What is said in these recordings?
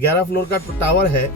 11 floor का tower है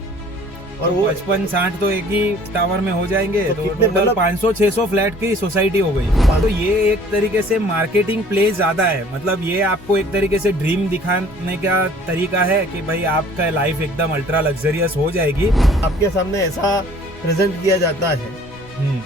और वो 55-60 तो एक ही टावर में हो जाएंगे, तो तो कितने टोटल मतलब 500-600 फ्लैट की सोसाइटी हो गई। तो ये एक तरीके से मार्केटिंग प्ले ज्यादा है, मतलब ये आपको एक तरीके से ड्रीम दिखाने का तरीका है कि भाई आपका लाइफ एकदम अल्ट्रा लग्जरियस हो जाएगी। आपके सामने ऐसा प्रेजेंट किया जाता है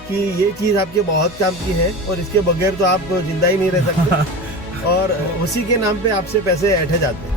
कि ये चीज आपके बहुत काम की है और इसके बगैर तो आप जिंदा ही नहीं रह सकते और उसी के नाम पे आपसे पैसे ऐंठे जाते हैं।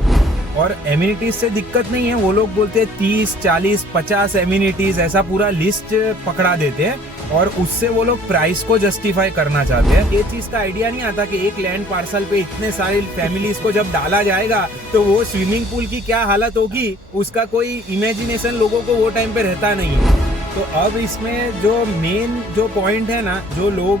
और एम्यूनिटीज से दिक्कत नहीं है, वो लोग बोलते हैं 30, 40, 50 एम्यूनिटीज ऐसा पूरा लिस्ट पकड़ा देते हैं और उससे वो लोग प्राइस को जस्टिफाई करना चाहते हैं। ये चीज का आइडिया नहीं आता कि एक लैंड पार्सल पे इतने सारे फैमिलीज को जब डाला जाएगा तो वो स्विमिंग पूल की क्या हालत होगी, उसका कोई इमेजिनेशन लोगों को वो टाइम पे रहता नहीं है। तो अब इसमें जो मेन जो पॉइंट है ना, जो लोग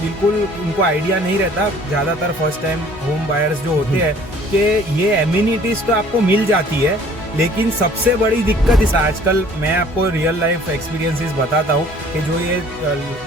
बिल्कुल उनको आइडिया नहीं रहता, ज्यादातर फर्स्ट टाइम होम बायर्स जो होते हैं, कि ये एम्यूनिटीज तो आपको मिल जाती है, लेकिन सबसे बड़ी दिक्कत इस आजकल मैं आपको रियल लाइफ एक्सपीरियंसेस बताता हूँ कि जो ये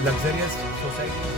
लग्जरियस सोसाइटी।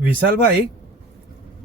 विशाल भाई,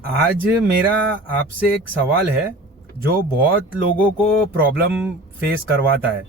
आज मेरा आपसे एक सवाल है जो बहुत लोगों को प्रॉब्लम फेस करवाता है।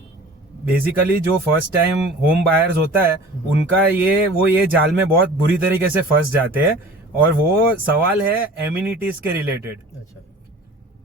बेसिकली जो फर्स्ट टाइम होम बायर्स होता है उनका ये जाल में बहुत बुरी तरीके से फंस जाते हैं, और वो सवाल है एम्यूनिटीज के रिलेटेड। अच्छा।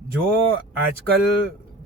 जो आजकल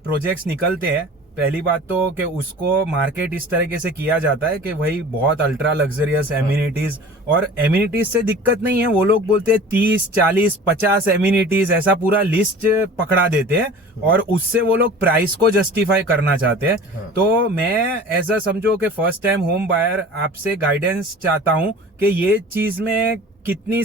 प्रोजेक्ट्स निकलते हैं, पहली बात तो कि उसको मार्केट इस तरीके से किया जाता है कि भाई बहुत अल्ट्रा लग्जरियस एम्यूनिटीज, और एम्यूनिटीज से दिक्कत नहीं है, वो लोग बोलते हैं 30, 40, 50 एम्यूनिटीज ऐसा पूरा लिस्ट पकड़ा देते हैं और उससे वो लोग प्राइस को जस्टिफाई करना चाहते हैं। तो मैं एज अ समझो कि फर्स्ट टाइम होम बायर आपसे गाइडेंस चाहता हूँ कि ये चीज में कितनी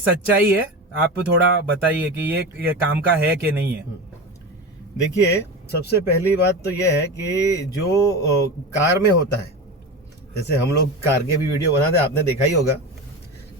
सच्चाई है, आप थोड़ा बताइए कि ये काम का है कि नहीं है। देखिए, सबसे पहली बात तो यह है कि जो कार में होता है, जैसे हम लोग कार के भी वीडियो बनाते हैं, आपने देखा ही होगा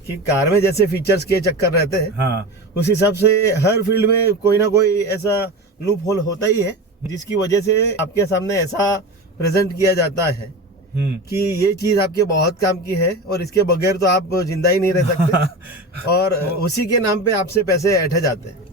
कि कार में जैसे फीचर्स के चक्कर रहते हैं, हाँ, उस हिसाब से हर फील्ड में कोई ना कोई ऐसा लूप होल होता ही है, जिसकी वजह से आपके सामने ऐसा प्रेजेंट किया जाता है कि ये चीज आपके बहुत काम की है और इसके बगैर तो आप जिंदा ही नहीं रह सकते और उसी के नाम पे आपसे पैसे ऐंठे जाते हैं।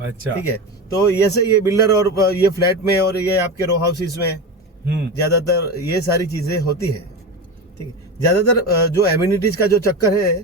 अच्छा, ठीक है। तो ये बिल्डर और ये फ्लैट में और ये आपके रो हाउसेस में ज्यादातर ये सारी चीजें होती है। ठीक है। ज्यादातर जो एम्यूनिटीज का जो चक्कर है,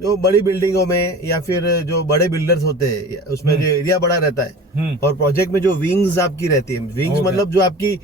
जो बड़ी बिल्डिंगों में या फिर जो बड़े बिल्डर्स होते हैं, उसमें जो एरिया बड़ा रहता है और प्रोजेक्ट में जो विंग्स आपकी रहती है, विंग्स मतलब जो आपकी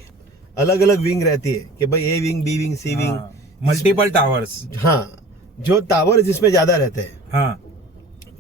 अलग अलग विंग रहती है कि भाई A wing, B wing, C wing, multiple towers. हाँ, जो टावर जिसमें ज्यादा रहते हैं, हाँ,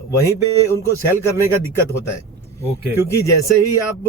वहीं पे उनको सेल करने का दिक्कत होता है। ओके। क्योंकि जैसे ही आप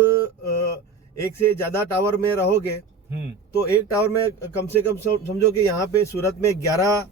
एक से ज्यादा टावर में रहोगे तो एक टावर में कम से कम समझो कि यहाँ पे सूरत में 11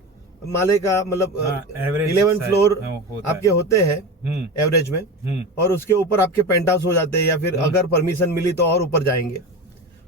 माले का मतलब 11 फ्लोर आपके होते हैं एवरेज में, और उसके ऊपर आपके पेंट हाउस हो जाते हैं, या फिर अगर परमिशन मिली तो और ऊपर जाएंगे,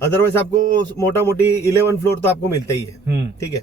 अदरवाइज आपको मोटा मोटी 11 फ्लोर तो आपको मिलते ही है। ठीक है।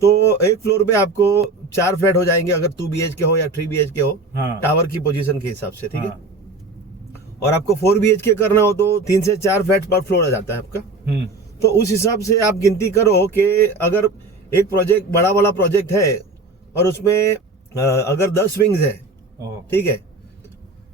तो एक फ्लोर पे आपको 4 फ्लैट हो जाएंगे अगर 2 BHK हो या 3 BHK हो, टावर की पोजीशन के हिसाब से। ठीक है। और आपको 4 BHK करना हो तो 3 से 4 फ्लैट पर फ्लोर आ जाता है आपका। तो उस हिसाब से आप गिनती करो कि अगर एक प्रोजेक्ट बड़ा वाला प्रोजेक्ट है और उसमें अगर 10 विंग्स है, ठीक है,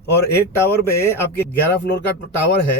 और एक टावर में आपके 11 फ्लोर का टावर है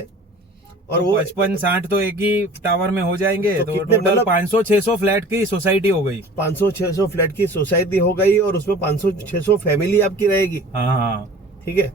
और तो वो 55-60 तो एक ही टावर में हो जाएंगे, तो तो कितने टोटल मतलब 500-600 फ्लैट की सोसाइटी हो गई। 500-600 फ्लैट की सोसाइटी हो गई और उसमें 500-600 फैमिली आपकी रहेगी। हाँ, ठीक है।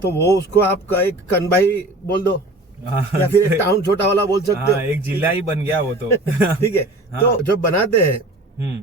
तो वो उसको आप एक कनभाई बोल दो या फिर एक टाउन छोटा वाला बोल सकते हो। एक जिला ही बन गया वो तो। ठीक है। तो जब बनाते हैं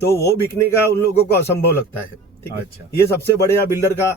तो वो बिकने का उन लोगों को असंभव लगता है। ठीक है। अच्छा। ये सबसे बढ़िया बिल्डर का,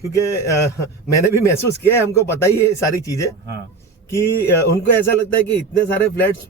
क्योंकि मैंने भी महसूस किया है, हमको पता ही है सारी चीजें, कि उनको ऐसा लगता है कि इतने सारे फ्लैट्स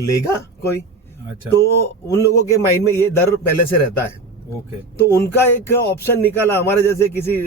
लेगा कोई। अच्छा। तो उन लोगों के माइंड में ये डर पहले से रहता है। ओके। तो उनका एक ऑप्शन निकाला, हमारे जैसे किसी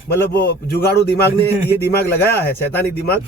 मतलब वो जुगाड़ू दिमाग ने ये दिमाग लगाया है, शैतानी दिमाग।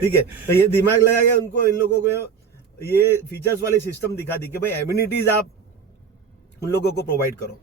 ठीक है। तो ये दिमाग लगा के उनको, इन लोगों को ये फीचर्स वाली सिस्टम दिखा दी कि भाई एम्यूनिटीज आप उन लोगों को प्रोवाइड करो,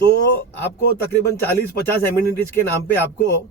तो आपको तकरीबन 40-50 एम्यूनिटीज के नाम पे आपको,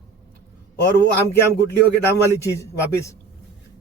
और वो आम के आम गुटलियों के दाम वाली चीज वापिस।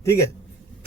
ठीक है।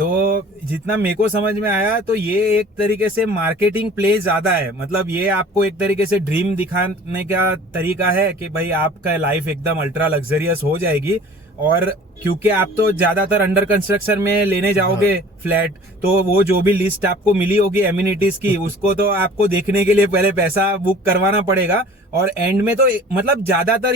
तो जितना मेरे को समझ में आया तो ये एक तरीके से मार्केटिंग प्ले ज्यादा है, मतलब ये आपको एक तरीके से ड्रीम दिखाने का तरीका है कि भाई आपका लाइफ एकदम अल्ट्रा लग्जरियस हो जाएगी। और क्योंकि आप तो ज्यादातर अंडर कंस्ट्रक्शन में लेने जाओगे फ्लैट, तो वो जो भी लिस्ट आपको मिली होगी एमिनिटीज की उसको तो आपको देखने के लिए पहले पैसा बुक करवाना पड़ेगा। और एंड में तो मतलब ज्यादातर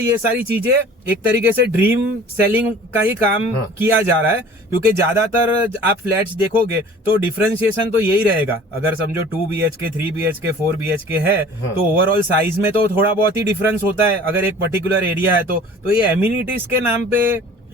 ये सारी चीजें एक तरीके से ड्रीम सेलिंग का ही काम किया जा रहा है, क्योंकि ज्यादातर आप फ्लैट्स देखोगे तो डिफरेंशिएशन तो यही रहेगा। अगर समझो 2 BHK 3 BHK 4 BHK है तो ओवरऑल साइज में तो थोड़ा बहुत ही डिफरेंस होता है अगर एक पर्टिकुलर एरिया है तो ये एमिनिटीज के नाम पे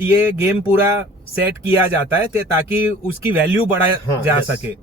ये गेम पूरा सेट किया जाता है ताकि उसकी वैल्यू बढ़ाया जा सके।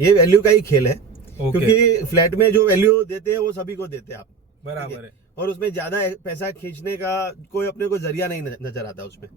ये वैल्यू का ही खेल है, क्योंकि फ्लैट में जो वैल्यू देते हैं वो सभी को देते हैं आप, बराबर है। और उसमें ज्यादा पैसा खींचने का कोई अपने को जरिया नहीं नजर आता उसमें।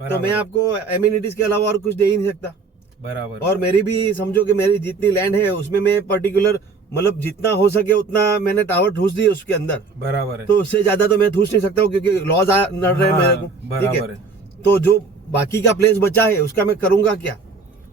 तो मैं आपको एमिनिटीज के अलावा और कुछ दे ही नहीं सकता। बराबर। और मेरी भी समझो कि मेरी जितनी लैंड है उसमें मैं पर्टिकुलर मतलब जितना हो सके उतना मैंने टावर ठूस दिए उसके अंदर। बराबर है। तो उससे ज्यादा तो मैं ठूस नहीं सकता हूँ, क्योंकि लॉज नड़ रहे हैं मेरे को। ठीक है, तो जो बाकी का प्लेस बचा है उसका मैं करूंगा क्या?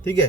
ठीक है,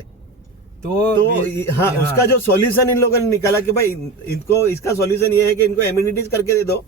तो हाँ, उसका जो सॉल्यूशन इन लोगों ने निकाला कि भाई इनको इसका सॉल्यूशन ये है कि इनको एमिनिटीज करके दे दो।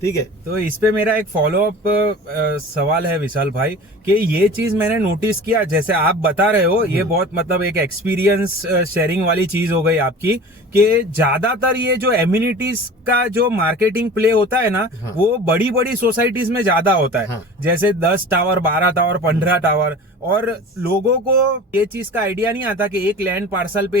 ठीक है, तो इस पे मेरा एक फॉलो अप सवाल है विशाल भाई कि ये चीज मैंने नोटिस किया, जैसे आप बता रहे हो ये बहुत मतलब एक एक्सपीरियंस शेयरिंग वाली चीज हो गई आपकी, कि ज्यादातर ये जो एमिनिटीज का जो मार्केटिंग प्ले होता है ना, वो बड़ी बड़ी सोसाइटीज में ज्यादा होता है। जैसे 10 टावर 12 टावर 15 टावर, और लोगों को ये चीज का आइडिया नहीं आता कि एक लैंड पार्सल पे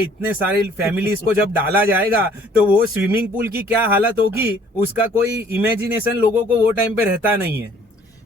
इतने सारे फैमिलीज को जब डाला जाएगा तो वो स्विमिंग पूल की क्या हालत होगी, उसका कोई इमेजिनेशन लोगों को वो टाइम पे रहता नहीं है।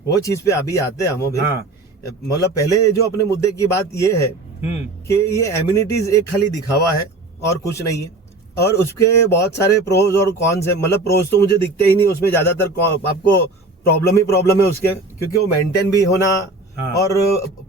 वो चीज पे अभी आते हैं हम भी। हाँ, मतलब पहले जो अपने मुद्दे की बात ये है कि ये एमिनिटीज एक खाली दिखावा है और कुछ नहीं है, और उसके बहुत सारे प्रोज और कॉन्स है। मतलब प्रोज तो मुझे दिखते ही नहीं उसमें, ज्यादातर आपको प्रॉब्लम है उसके, क्योंकि वो मेंटेन भी होना। हाँ। और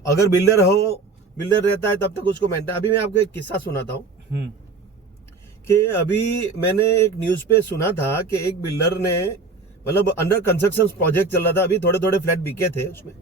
अगर बिल्डर रहता है तब तक उसको मेंटेन। अभी मैं आपको एक किस्सा सुनाता हूँ कि अभी मैंने एक न्यूज पे सुना था कि एक बिल्डर ने मतलब अंडर कंस्ट्रक्शन प्रोजेक्ट चल रहा था, अभी थोड़े फ्लैट बिके थे उसमें,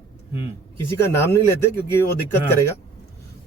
किसी का नाम नहीं लेते क्योंकि वो दिक्कत करेगा।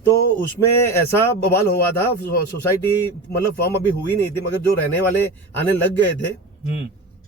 तो उसमें ऐसा बवाल हुआ था, सोसाइटी मतलब फॉर्म अभी हुई नहीं थी, मगर जो रहने वाले आने लग गए थे।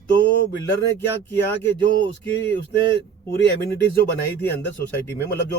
तो बिल्डर ने क्या किया कि जो उसने पूरी एमिनिटीज जो बनाई थी अंदर सोसाइटी में, मतलब जो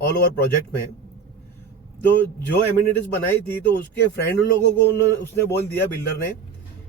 ऑल ओवर प्रोजेक्ट में, तो जो एमिनिटीज बनाई थी तो उसके फ्रेंड लोगों को उसने बोल दिया बिल्डर ने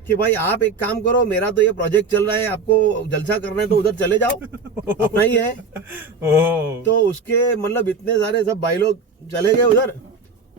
कि भाई आप एक काम करो, मेरा तो ये प्रोजेक्ट चल रहा है, आपको जलसा करना है तो उधर चले जाओ, अपना ही है। तो उसके मतलब इतने सारे सब भाई लोग चले गए उधर,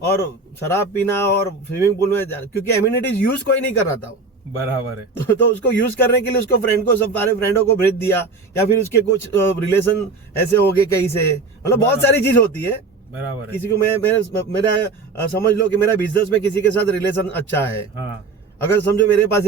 और शराब पीना और स्विमिंग पूल में क्योंकि एमिनिटीज यूज कोई नहीं कर रहा था। बराबर है। तो उसको यूज करने के लिए उसको फ्रेंड को सब सारे फ्रेंडों को भेज दिया, या फिर उसके कुछ रिलेशन ऐसे हो गए कहीं से, मतलब बहुत सारी चीज होती है। बराबर है। किसी को मेरा समझ लो कि मेरा बिजनेस में किसी के साथ रिलेशन अच्छा है। हाँ। अगर समझो मेरे पास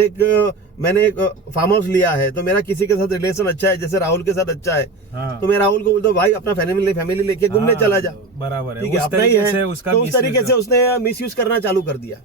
मैंने एक फार्म हाउस लिया है तो मेरा किसी के साथ रिलेशन अच्छा है, जैसे राहुल के साथ अच्छा है। हाँ। तो मैं राहुल को बोलता हूँ भाई अपना फैमिली लेके घूमने चला जा। बराबर है, अपना ही है। तो उस तरीके से उसने मिसयूज करना चालू कर दिया।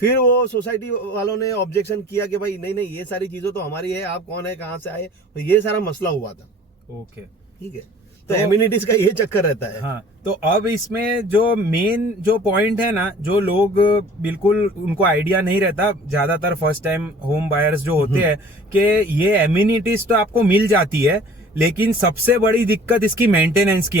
फिर वो सोसाइटी वालों ने ऑब्जेक्शन किया कि भाई नहीं ये सारी चीजें तो हमारी है, आप कौन है, कहाँ से आए, तो ये सारा मसला हुआ था। ओके, ठीक है। तो एमिनिटीज का ये चक्कर रहता है। हाँ, तो अब इसमें जो मेन जो पॉइंट है ना, जो लोग बिल्कुल उनको आइडिया नहीं रहता, ज्यादातर फर्स्ट टाइम होम बायर्स जो होते हैं, कि ये एमिनिटीज तो आपको मिल जाती है, लेकिन सबसे बड़ी दिक्कत इसकी मेंटेनेंस की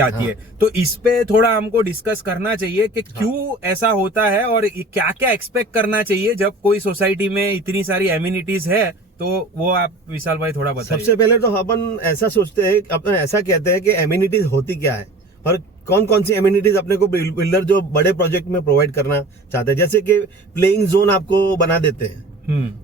आती है। तो इस पे थोड़ा हमको डिस्कस करना चाहिए कि क्यों ऐसा होता है और क्या क्या एक्सपेक्ट करना चाहिए जब कोई सोसाइटी में इतनी सारी एमिनिटीज है। तो वो आप विशाल भाई थोड़ा बताइए। सबसे पहले तो अपन ऐसा सोचते हैं, अपन ऐसा कहते हैं कि एमिनिटीज होती क्या है और कौन कौन सी एमिनिटीज अपने को बिल्डर जो बड़े प्रोजेक्ट में प्रोवाइड करना चाहते हैं। जैसे कि प्लेइंग जोन आपको बना देते हैं,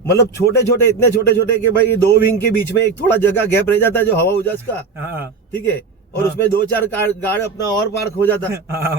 मतलब छोटे इतने छोटे कि भाई 2 विंग के बीच में एक थोड़ा जगह गैप रह जाता है जो हवा उजास का। ठीक है, और उसमें 2-4 गार्ड अपना और पार्क हो जाता है।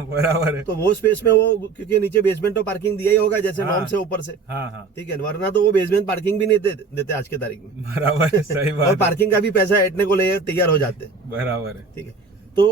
बराबर है। तो वो स्पेस में वो, क्योंकि नीचे बेसमेंट तो पार्किंग दिया ही होगा जैसे नॉर्म से ऊपर से। ठीक है, वरना तो वो बेसमेंट पार्किंग भी नहीं देते आज के तारीख में। बराबर है, सही बात। और पार्किंग का भी पैसा ऐटने को ले तैयार हो जाते हैं। बराबर है। ठीक है, तो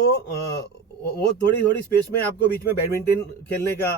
वो थोड़ी स्पेस में आपको बीच में बैडमिंटन खेलने का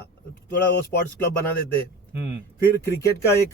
थोड़ा वो स्पोर्ट्स क्लब बना देते हैं। फिर क्रिकेट का एक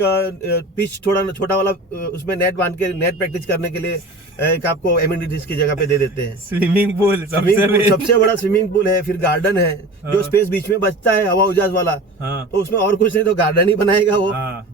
पिच थोड़ा छोटा वाला, उसमें नेट बांध के नेट प्रैक्टिस करने के लिए एक आपको एमिनिटीज की जगह पे दे देते हैं। स्विमिंग पूल सबसे बड़ा स्विमिंग पूल है, फिर गार्डन है, जो स्पेस बीच में बचता है हवा उजास वाला, तो उसमें और कुछ नहीं तो गार्डन ही बनाएगा वो,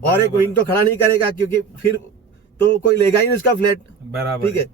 और एक विंग तो खड़ा नहीं करेगा क्योंकि फिर तो कोई लेगा ही नहीं उसका फ्लैट। बराबर, ठीक है,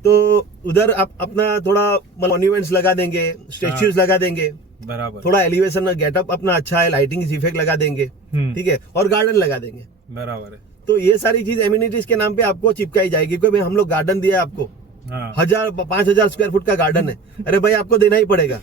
तो उधर आप अपना थोड़ा मॉन्यूमेंट्स लगा देंगे, स्टेच्यूज लगा देंगे, बराबर, थोड़ा एलिवेशन गेटअप अपना अच्छा है, लाइटिंग इफेक्ट लगा देंगे, ठीक है, और गार्डन लगा देंगे। बराबर है। तो ये सारी चीज एमिनिटीज के नाम पे आपको चिपकाई जाएगी। क्योंकि हम लोग गार्डन दिया आपको, 5,000 स्क्वायर फुट का गार्डन है, अरे भाई आपको देना ही पड़ेगा,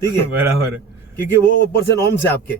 ठीक है, बराबर, क्योंकि वो ऊपर से नॉर्म्स है आपके,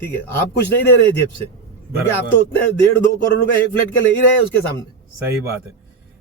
ठीक है, आप कुछ नहीं दे रहे जेब से, क्योंकि आप तो उतने 1.5-2 करोड़ रुपए एक फ्लैट के ले ही रहे हैं उसके सामने। सही बात है,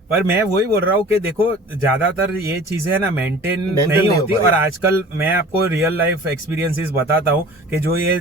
पर मैं वही बोल रहा हूँ कि देखो ज्यादातर ये चीजें ना मेंटेन नहीं होती, और आजकल मैं आपको रियल लाइफ एक्सपीरियंसेस बताता हूँ कि जो ये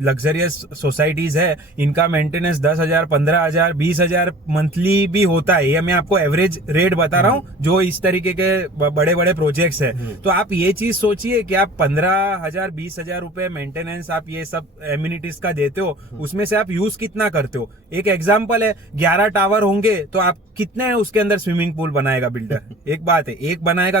लग्जरियस सोसाइटीज है इनका मेंटेनेंस 10,000, 15,000, 20,000 मंथली भी होता है। ये मैं आपको एवरेज रेट बता रहा हूँ जो इस तरीके के बड़े बड़े प्रोजेक्ट्स है। तो आप ये चीज सोचिए कि आप 15,000, 20,000 रुपए मेंटेनेंस आप ये सब एम्यूनिटीज का देते हो, उसमें से आप यूज कितना करते हो। एक एग्जाम्पल है, 11 टावर होंगे तो आप कितने उसके अंदर स्विमिंग पूल बनाएगा बिल्डर? एक बात है, एक बनाएगा,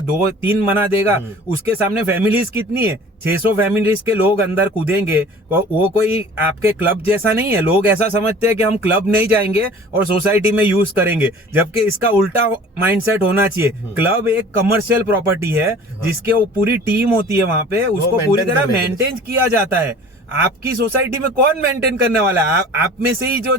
2-3 बना देगा, उसके सामने फैमिलीज कितनी है, 600 फैमिलीज के लोग अंदर कूदेंगे। वो कोई आपके क्लब जैसा नहीं है। लोग ऐसा समझते हैं कि हम क्लब नहीं जाएंगे और सोसाइटी में यूज करेंगे, जबकि इसका उल्टा माइंडसेट होना चाहिए। क्लब एक कमर्शियल प्रॉपर्टी है जिसके वो पूरी टीम होती है वहां पे, उसको पूरी तरह मेंटेन किया जाता है। आपकी सोसाइटी में कौन मेंटेन करने वाला है? आप में से ही जो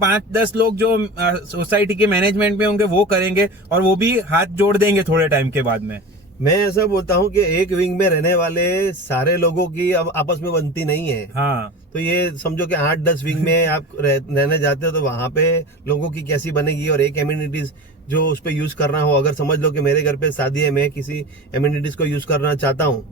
5-10 लोग जो सोसाइटी के मैनेजमेंट में होंगे वो करेंगे, और वो भी हाथ जोड़ देंगे थोड़े टाइम के बाद में। मैं ऐसा बोलता हूँ कि एक विंग में रहने वाले सारे लोगों की अब आपस में बनती नहीं है। हाँ, तो ये समझो कि 8-10 विंग में आप रहने जाते हो तो वहां पे लोगों की कैसी बनेगी। और एक एमिनिटीज जो उस पर यूज करना हो, अगर समझ लो कि मेरे घर पे शादी है, मैं किसी एमिनिटीज को यूज करना चाहता हूँ,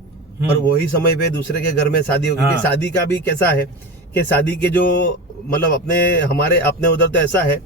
और वही समय पे दूसरे के घर में शादी होगी। क्योंकि शादी का भी कैसा है कि शादी के जो मतलब हमारे अपने उधर तो ऐसा है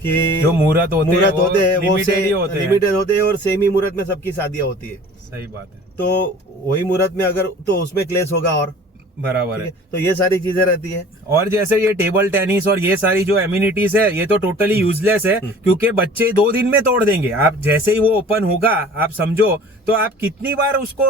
कि जो मुहूर्त होते हैं वो लिमिटेड होते हैं, और सेम ही मुहूर्त में सबकी शादियां होती है। सही बात है। तो वही मुहूर्त में अगर तो उसमें क्लेश होगा, और बराबर है। तो ये सारी चीजें रहती है। और जैसे ये टेबल टेनिस और ये सारी जो एम्यूनिटीज है ये तो टोटली यूजलेस है, क्योंकि बच्चे 2 दिन में तोड़ देंगे। आप जैसे ही वो ओपन होगा, आप समझो तो आप कितनी बार उसको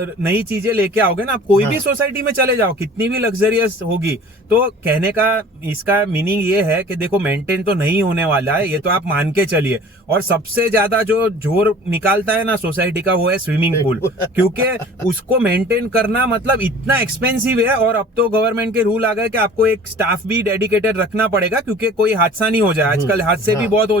नई चीजें लेके आओगे ना। आप कोई भी सोसाइटी में चले जाओ, कितनी भी लग्जरियस होगी, तो कहने का इसका मीनिंग ये है कि देखो मेंटेन तो नहीं होने वाला है, ये तो आप मान के चलिए। और सबसे ज्यादा जो जोर निकालता है ना सोसाइटी का, वो है स्विमिंग पूल, क्योंकि उसको मेंटेन करना मतलब इतना एक्सपेंसिव है। और अब तो गवर्नमेंट के रूल आ गए कि आपको एक स्टाफ भी डेडिकेटेड रखना पड़ेगा, क्योंकि कोई हादसा नहीं हो जाए। आजकल हादसे भी बहुत हो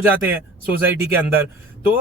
जाते हैं सोसाइटी के अंदर। तो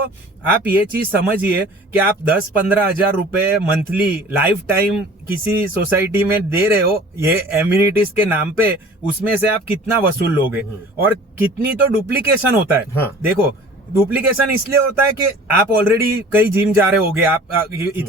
आप ये चीज समझिए कि आप 10-15 हजार रुपए मंथली लाइफ टाइम किसी सोसाइटी में दे रहे हो ये एम्यूनिटीज के नाम पे, उसमें से आप कितना वसूल लोगे। और कितनी तो डुप्लीकेशन होता है। देखो, डुप्लीकेशन इसलिए होता है कि आप ऑलरेडी कई जिम जा रहे होगे, आप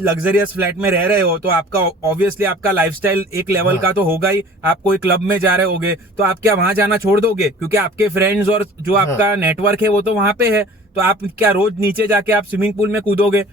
लग्जरियस फ्लैट में रह रहे हो, तो आपका ऑब्वियसली आपका लाइफस्टाइल एक लेवल का तो होगा ही। आप कोई क्लब में जा रहे होगे तो आप क्या वहां जाना छोड़ दोगे? क्योंकि आपके फ्रेंड्स और जो आपका नेटवर्क है वो तो वहां पे है। तो आप क्या रोज नीचे जाके आप स्विमिंग पूल में कूदोगे?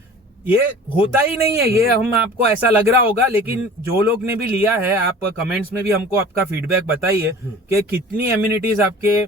ये होता ही नहीं है। ये हम आपको ऐसा लग रहा होगा, लेकिन जो लोग ने भी लिया है, आप कमेंट्स में भी हमको आपका फीडबैक बताइए कि कितनी एम्यूनिटीज आपके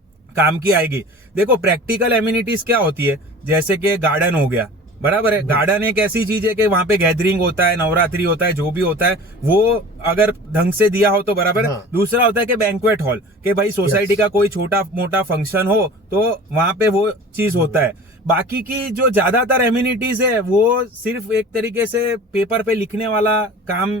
काम की आएगी। देखो, प्रैक्टिकल एम्यूनिटीज क्या होती है, जैसे कि गार्डन हो गया, बराबर है। गार्डन एक ऐसी चीज है कि वहां पे गैदरिंग होता है, नवरात्रि होता है, जो भी होता है वो अगर ढंग से दिया हो तो बराबर है। दूसरा होता है कि बैंक्वेट हॉल, कि भाई सोसाइटी का कोई छोटा मोटा फंक्शन हो तो वहां पे वो चीज होता है। बाकी की जो ज्यादातर एम्यूनिटीज है वो सिर्फ एक तरीके से पेपर पे लिखने वाला काम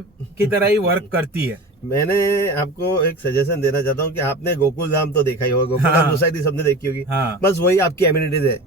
की तरह ही वर्क करती है। मैंने आपको एक सजेशन देना चाहता हूँ कि आपने गोकुल धाम तो देखा ही होगा, गोकुल धाम सोसाइटी सबने देखी होगी। बस वही आपकी एम्यूनिटीज है।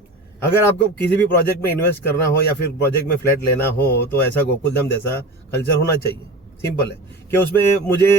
अगर आपको किसी भी प्रोजेक्ट में इन्वेस्ट करना हो या फिर प्रोजेक्ट में फ्लैट लेना हो, तो ऐसा गोकुल धाम जैसा कल्चर होना चाहिए। सिंपल है कि उसमें मुझे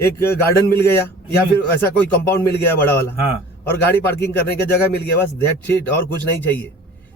एक गार्डन मिल गया या फिर ऐसा कोई कंपाउंड मिल गया बड़ा वाला, और गाड़ी पार्किंग करने की जगह मिल गया, बस दैट्स इट, और कुछ नहीं चाहिए।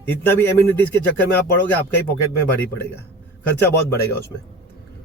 इतना भी एम्यूनिटीज के चक्कर में आप पड़ोगे, आपका ही पॉकेट में भारी पड़ेगा, खर्चा बहुत बढ़ेगा उसमें।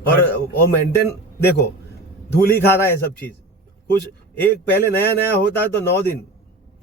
और मेंटेन, देखो धूल ही खा रहा है सब चीज। कुछ एक पहले नया नया होता है तो 9 दिन,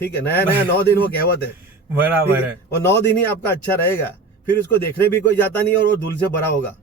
ठीक है, नया 9 दिन वो कहावत है, बराबर है। और 9 दिन ही आपका अच्छा रहेगा, फिर उसको देखने भी कोई जाता नहीं और वो धूल से भरा होगा।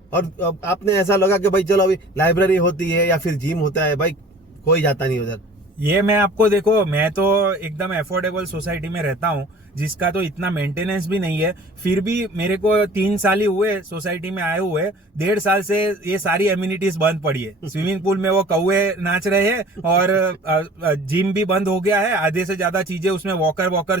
और आपने ऐसा लगा कि भाई चलो अभी लाइब्रेरी होती है या फिर जिम होता है, भाई कोई जाता नहीं उधर, ये मैं आपको देखो, मैं तो एकदम अफोर्डेबल सोसाइटी में रहता हूँ जिसका तो इतना मेंटेनेंस भी नहीं है, फिर भी मेरे को 3 साल ही हुए सोसाइटी में आए हुए, 1.5 साल से ये सारी एम्यूनिटीज बंद पड़ी है। स्विमिंग पूल में वो कौवे नाच रहे हैं और जिम भी बंद हो गया है, आधे से ज्यादा चीजें उसमें वॉकर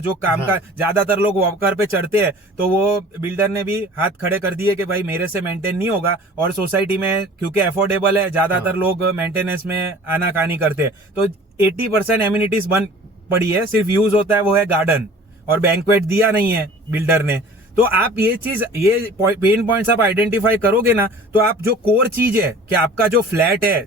जो काम का, ज्यादातर लोग वॉकर पे चढ़ते हैं, तो वो बिल्डर ने भी हाथ खड़े कर दिए कि भाई मेरे से मेंटेन नहीं होगा। और सोसाइटी में क्योंकि अफोर्डेबल है, ज्यादातर लोग मेंटेनेंस में आनाकानी करते हैं, तो 80% एम्यूनिटीज बंद पड़ी है, सिर्फ यूज होता है वो है गार्डन, और बैंक्वेट दिया नहीं है बिल्डर ने। तो आप ये चीज, ये पेन पॉइंट्स आप आइडेंटिफाई करोगे ना, तो आप जो कोर चीज है कि आपका जो फ्लैट है,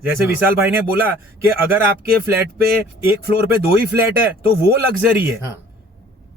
जैसे विशाल भाई ने बोला कि अगर आपके फ्लैट पे एक फ्लोर पे 2 ही फ्लैट है तो वो लग्जरी है।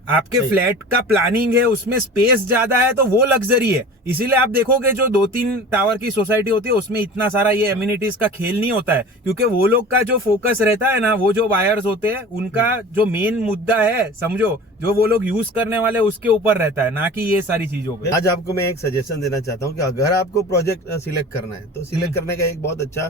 आपके फ्लैट का प्लानिंग है, उसमें स्पेस ज्यादा है तो वो लग्जरी है। इसीलिए आप देखोगे जो 2-3 टावर की सोसाइटी होती है उसमें इतना सारा ये एम्यूनिटीज का खेल नहीं होता है, क्योंकि वो लोग का जो फोकस रहता है ना, वो जो बायर्स होते हैं उनका जो मेन मुद्दा है, समझो, जो वो लोग यूज करने वाले उसके ऊपर रहता है, ना कि ये सारी चीजों पे। आज आपको मैं एक सजेशन देना चाहता हूँ कि अगर आपको प्रोजेक्ट सिलेक्ट करना है तो सिलेक्ट करने का एक बहुत अच्छा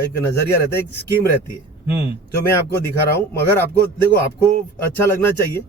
एक नजरिया रहता है, एक स्कीम रहती है जो मैं आपको दिखा रहा हूँ। मगर आपको देखो, आपको अच्छा लगना चाहिए,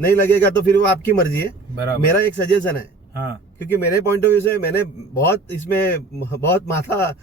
नहीं लगेगा तो फिर वो आपकी मर्जी है। मेरा एक सजेशन है, क्योंकि मेरे पॉइंट ऑफ व्यू से मैंने बहुत माथा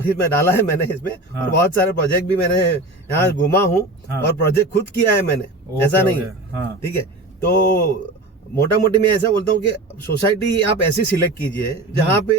इसमें डाला है मैंने इसमें, और बहुत सारे प्रोजेक्ट भी मैंने यहाँ घुमा हूँ और प्रोजेक्ट खुद किया है मैंने, ऐसा नहीं है, ठीक है। तो मोटा मोटी मैं ऐसा बोलता हूँ कि सोसाइटी आप ऐसी सिलेक्ट कीजिए जहाँ पे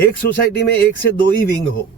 एक सोसाइटी में 1 से 2 ही विंग हो,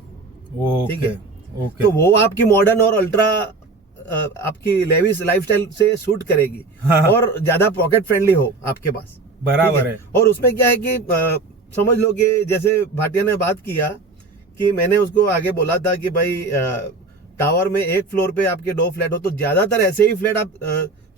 ठीक है। तो वो आपकी मॉडर्न और अल्ट्रा आपकी लेविस लाइफस्टाइल से सूट करेगी, और ज्यादा पॉकेट फ्रेंडली हो आपके पास, बराबर है। और उसमें क्या है कि समझ लो कि जैसे भाटिया ने बात किया कि मैंने उसको आगे बोला था कि भाई टावर में एक फ्लोर पे आपके 2 फ्लैट हो, तो ज्यादातर ऐसे ही फ्लैट आप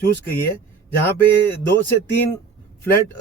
चूज कीजिए जहाँ पे 2 से 3 फ्लैट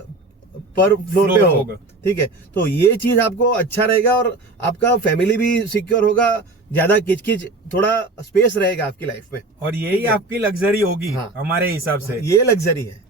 पर फ्लोर पे हो, ठीक है। तो ये चीज आपको अच्छा रहेगा और आपका फैमिली भी सिक्योर होगा, ज्यादा किचकिच, थोड़ा स्पेस रहेगा आपकी लाइफ में, और यही आपकी लग्जरी होगी। हमारे हिसाब से ये लग्जरी है,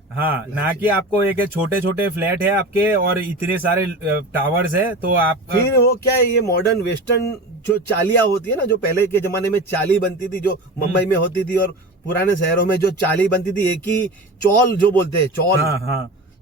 ना कि आपको एक छोटे छोटे फ्लैट है आपके और इतने सारे टावर्स है, तो आप फिर वो क्या है, ये मॉडर्न वेस्टर्न जो चालियां होती है ना, जो पहले के जमाने में चाली बनती थी, जो मुंबई में होती थी, और पुराने शहरों में जो चाली बनती थी, एक ही चौल जो बोलते हैं, चौल,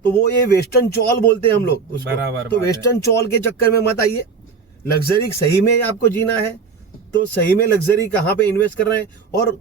तो वो ये वेस्टर्न चौल बोलते हैं हम लोग उसको। तो वेस्टर्न चौल के चक्कर में मत आइए, लग्जरी सही में आपको जीना है तो सही में लग्जरी कहाँ पे इन्वेस्ट कर रहे हैं, और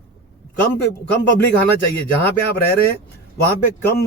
कम पब्लिक आना चाहिए जहां पे आप रह रहे हैं, वहां पे कम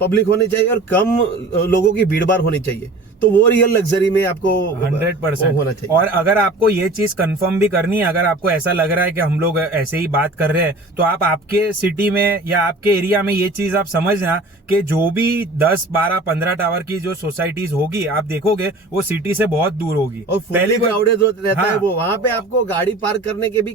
पब्लिक होनी चाहिए और कम लोगों की भीड़ भाड़ होनी चाहिए, तो वो रियल लग्जरी में आपको 100% होना चाहिए। और अगर आपको ये चीज कंफर्म भी करनी है, अगर आपको ऐसा लग रहा है कि हम लोग ऐसे ही बात कर रहे हैं, तो आप आपके सिटी में या आपके एरिया में ये चीज आप समझना कि जो भी 10, 12, 15 टावर की जो सोसाइटीज होगी, आप देखोगे वो सिटी से बहुत दूर होगी, और पहले क्राउडेड रहता है वो, वहाँ पे आपको गाड़ी पार्क करने के भी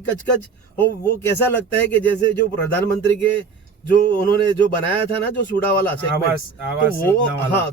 कचकच, वो कैसा लगता है कि जैसे जो प्रधानमंत्री के जो उन्होंने जो बनाया था ना, जो सूडा वाला सेगमेंट,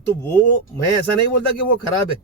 तो वो मैं ऐसा नहीं बोलता कि वो खराब है।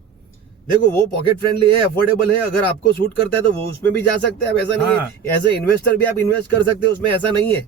देखो वो पॉकेट फ्रेंडली है, अफोर्डेबल है, अगर आपको सूट करता है तो वो उसमें भी जा सकते हैं आप, ऐसा नहीं है। एज ए इन्वेस्टर भी आप इन्वेस्ट कर सकते हो उसमें, ऐसा नहीं है।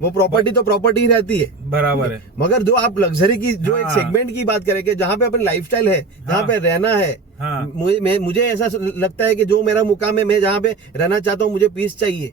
वो प्रॉपर्टी तो प्रॉपर्टी ही रहती है, बराबर है। मगर जो आप लग्जरी की जो एक सेगमेंट की बात करेंगे, जहाँ पे अपनी लाइफस्टाइल है, जहाँ पे रहना है, मुझे ऐसा लगता है कि जो मेरा मुकाम है, मैं जहाँ पे रहना चाहता हूँ, मुझे पीस चाहिए,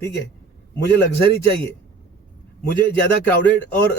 ठीक है, मुझे लग्जरी चाहिए, मुझे ज्यादा क्राउडेड और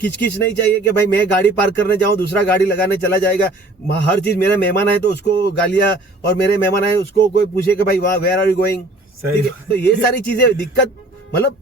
किचकिच नहीं चाहिए कि भाई मैं गाड़ी पार्क करने जाऊं, दूसरा गाड़ी लगाने चला जाएगा, हर चीज, मेरा मेहमान आए तो उसको गालियां, और मेरे मेहमान आए उसको कोई पूछे कि भाई वेयर आर यू गोइंग, ठीक है। तो ये सारी चीजें दिक्कत, मतलब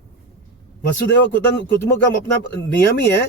वसुदेव कुटुंबकम अपना नियम ही है,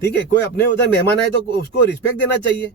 ठीक है। कोई अपने उधर मेहमान आए तो उसको रिस्पेक्ट देना चाहिए,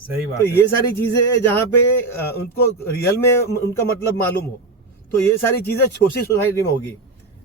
सही बात। तो ये सारी चीजें जहाँ पे उनको रियल में उनका मतलब मालूम हो, तो ये सारी चीजें छोटी सोसाइटी में होगी,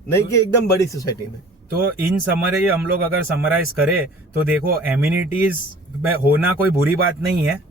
नहीं कि एकदम बड़ी सोसाइटी में। तो इन समरी हम लोग अगर समराइज करें तो देखो, एम्यूनिटीज में होना कोई बुरी बात नहीं है,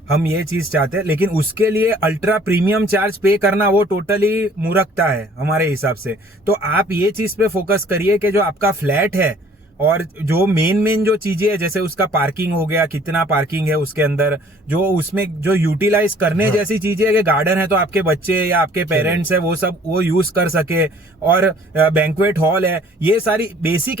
हम ये चीज चाहते हैं, लेकिन उसके लिए अल्ट्रा प्रीमियम चार्ज पे करना वो टोटली मूर्खता है हमारे हिसाब से। तो आप ये चीज पे फोकस करिए कि जो आपका फ्लैट है और जो मेन जो चीजें है, जैसे उसका पार्किंग हो गया, कितना पार्किंग है उसके अंदर, जो उसमें जो यूटिलाइज करने जैसी चीजें है कि गार्डन है तो आपके बच्चे या आपके पेरेंट्स है वो सब वो यूज कर सके, और बैंक्वेट हॉल है, ये सारी बेसिक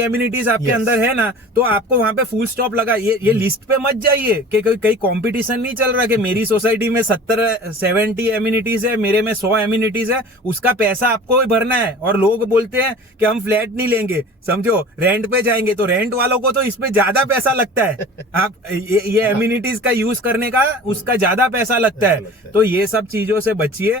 एम्यूनिटीज आपके अंदर है ना, तो आपको वहां पे फुल स्टॉप लगा। ये लिस्ट पे मत जाइए कि कहीं कंपटीशन नहीं चल रहा कि मेरी सोसाइटी में 70 एम्यूनिटीज है, मेरे में 100 एम्यूनिटीज है, उसका पैसा आपको ही भरना है। और लोग बोलते हैं कि हम फ्लैट नहीं लेंगे, समझो रेंट पे जाएंगे, तो रेंट वालों को तो इसमें ज्यादा पैसा लगता है, आप ये एम्यूनिटीज का यूज करने का उसका ज्यादा पैसा लगता है। तो ये सब चीजों से बचिए,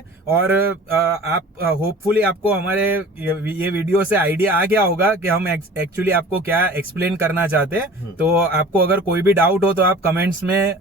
और आप होपफुली आपको हमारे ये वीडियो से आइडिया आ गया होगा कि हम एक्चुअली आपको क्या एक्सप्लेन करना चाहते हैं। तो आपको अगर कोई भी डाउट हो तो आप कमेंट्स में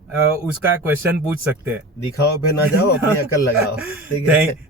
उसका क्वेश्चन पूछ सकते हैं। दिखाओ पे ना जाओ, अपनी अकल लगाओ।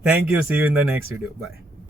Thank you, see you in the next video, bye.